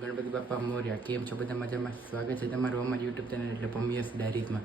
ગણપતિ બાપા મોર્યા. કેમ છો બધા મજામાં? સ્વાગત છે તમારું અમારી યુટ્યુબ ચેનલ એટલે પમિયસ ડાયરીઝમાં.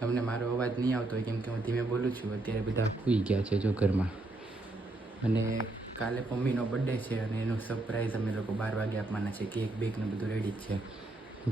તમને મારો અવાજ નહીં આવતો હોય કેમ કે હું ધીમે બોલું છું. અત્યારે બધા સૂઈ ગયા છે જો ઘરમાં. અને કાલે મમ્મીનો બર્થડે છે અને એનું સરપ્રાઈઝ અમે લોકો 12 વાગે આપવાના છે. કેક બેક ને બધું રેડી જ છે.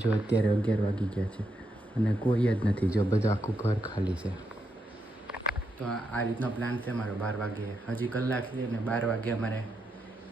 જો અત્યારે 11 વાગી ગયા છે અને કોઈ જ નથી. જો બધું આખું ઘર ખાલી છે. તો આ રીતનો પ્લાન છે મારો. 12 વાગે હજી કલાક છે ને 12 વાગે અમારે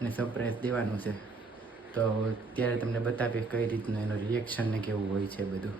એને સરપ્રાઈઝ દેવાનું છે. તો ત્યારે તમને બતાવીએ કઈ રીતનું એનું રિએક્શન ને કેવું હોય છે બધું.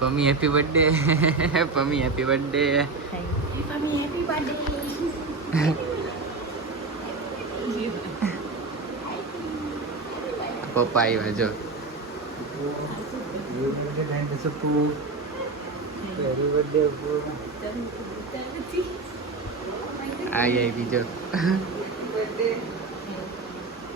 Pammi happy birthday. Pammi happy birthday. Pammi happy birthday. પપ્પા આવ્યા જો. આવી બીજો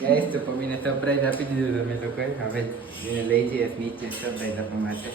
ગાઈસ તો પમ્મીને સરપ્રાઈઝ આપી દીધું તમે લોકોએ. હવે એને લઈ જઈએ નીચે સરપ્રાઈઝ આપવા માટે.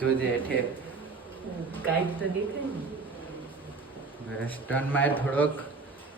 જોજે હેઠે કાંઈક તો દેખાય ને. સ્ટર્ન માર થોડોક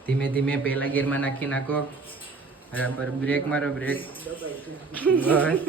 ધીમે ધીમે પહેલા ગિયરમાં નાખી નાખો. બરાબર બ્રેક મારો બ્રેક. બસ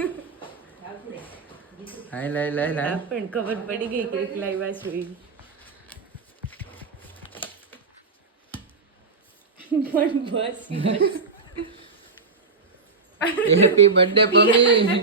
હાલ હાલ હાલ હાલ. પણ ખબર પડી ગઈ કે એક લાવ્યા છું પણ બસ happy birthday Pammi.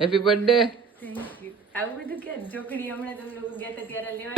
Happy birthday. Thank you. આવું બધું કે જોકડી હમણાં તમે લોકો ગયા હતા ત્યારે લેવા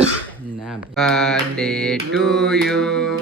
ના. Birthday to you.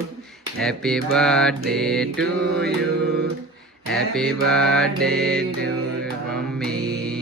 Happy birthday to you. Happy birthday to મમ્મી.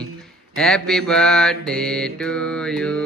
Happy birthday to you.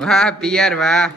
વાહ પિયર વાહ.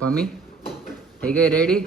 પમ્મી થઈ ગઈ ready?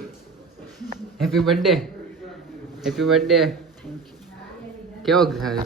Happy birthday. Happy birthday. કેવો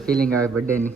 ફિલિંગ આવે બર્થડે ની?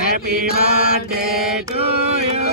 Happy birthday to you.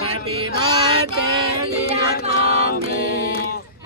Happy birthday dear મમ્મી.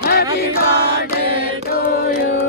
Happy birthday to you.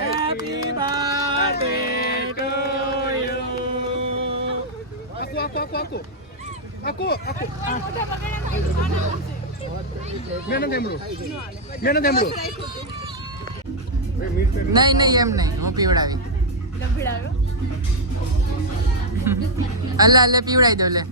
Happy birthday to you. Aku. Mana temblu? નહીં નહીં એમ નહીં. હું પીવડાવી. લભડાવ્યો અલ્લા અલ્લે પીવડાવી દો લે.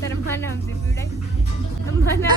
તારે મને આમથી પીવડાય મને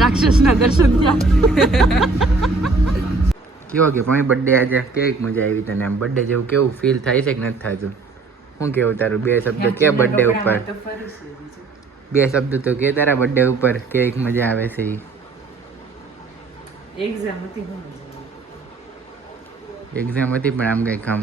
રાક્ષસના દર્શન થયા. કેવો કે ભાઈ બર્થડે આજે કેવી મજા આવી તને? આમ બર્થડે જેવું કેવું ફીલ થાય છે કે નથી થતું? શું કેવું તારું? બે શબ્દ કે બર્થડે ઉપર. બે શબ્દ તો કે તારા બર્થડે ઉપર કેવી મજા આવે છે. એક્ઝામ હતી એક્ઝામ હતી પણ આમ કંઈક આમ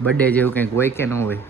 બર્થડે જેવું કંઈક હોય કે ન હોય?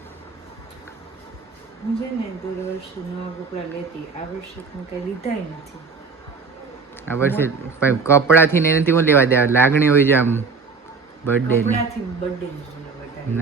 હું છે ને દર વર્ષે નવા કપડા લેતી. આ વર્ષે પણ કઈ લીધા નથી. આ વર્ષે કપડાથી ને એનાથી હું લેવા દેવા? લાગણી હોય છે આમ બર્થડે ની. કપડાથી બર્થડે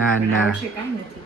ના ના આ વર્ષે કાંઈ નથી.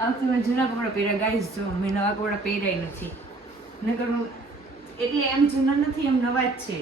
આ વખતે મેં જૂના કપડા પહેર્યા. ગાઈસ જો મેં નવા કપડા પહેર્યા નથી. નકર એટલે એમ જૂના નથી એમ નવા જ છે.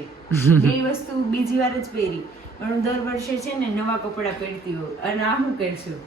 એ વસ્તુ બીજી વાર જ પહેરી. પણ હું દર વર્ષે છે ને નવા કપડા પહેરતી હોઉં. અને આ શું કરશું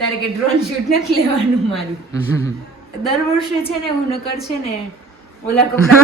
તારે કે ડ્રોન શૂટ નથી લેવાનું મારું. દર વર્ષે છે ને હું નકર છે ને ઓલા કપડા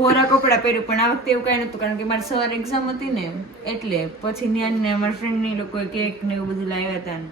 કોરા કપડા પહેર્યું. પણ આ વખતે એવું કાંઈ નતું કારણ કે મારે સવારે એક્ઝામ હતી ને એટલે પછી ત્યાં ને અમારા ફ્રેન્ડની લોકોએ કેક ને એવું બધું લાવ્યા હતા ને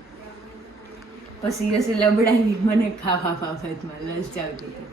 પછી હશે લબડાવી મને ખાવા બાબતમાં લલચાવતી હતી.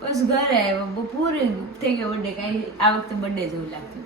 બસ ઘરે આવ્યો બપોરે થઈ ગયો બર્થડે. કાંઈ આ વખતે બર્થડે જેવું લાગતું.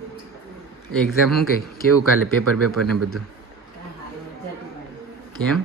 એક્ઝામ શું કઈ કેવું કાલે? પેપર ને બધું કેમ?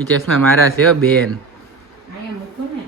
એ ચશ્મા મારા છે બેન. અહીંયા મૂકું ને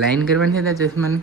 લાઈન કરવાની છે ત્યાં ચશ્માની.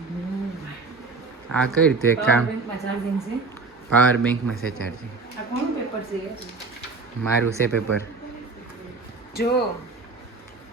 આ કઈ રીતે એક કામ? ચાર્જિંગ છે. પાવર બેંકમાં છે ચાર્જિંગ. આ કોનું પેપર છે? મારું છે પેપર. જો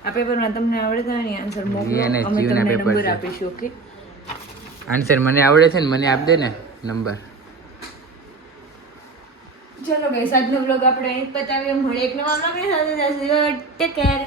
આ પેપરમાં તમને આવડે તો એની આન્સર મોકલો એને અમે જીવના તમને પેપર નંબર છે. આપીશું ઓકે આન્સર મને આવડે છે ને મને આપ દે ને નંબર. ચલો ગાઈસ આજનો વ્લોગ આપણે અહીં જ પતાવીએ મળીએ એક નવા વ્લોગની સાથે ટેક કેર